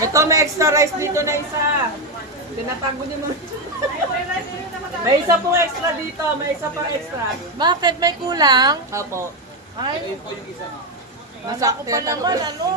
Ito, may extra rice dito na isa. Tinatago niyo mo. May isa pong extra dito. May isa pang extra. Bakit may kulang? Opo. Ay, Ito yung isa na. nasa ko pa naman, ano?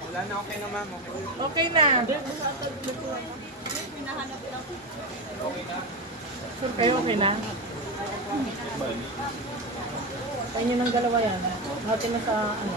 Wala na, okay na ma'am. Okay na. Sure kayo, okay na? Tayo nyo ng dalawa yan. Natin na sa, ano,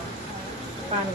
paano?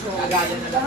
Kagaya na lang.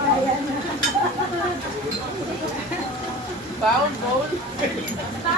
Bowl, bowl.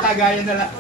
Kagaya na lang.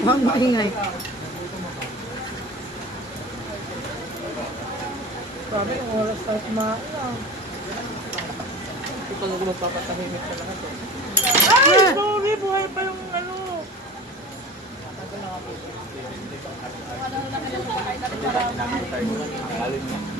Ang maingay. Sabi, ang oras tayo kumain ah. Ito nung magpapatahimik sa lahat. Ay, sorry, buhay pa yung ano. Alin mo?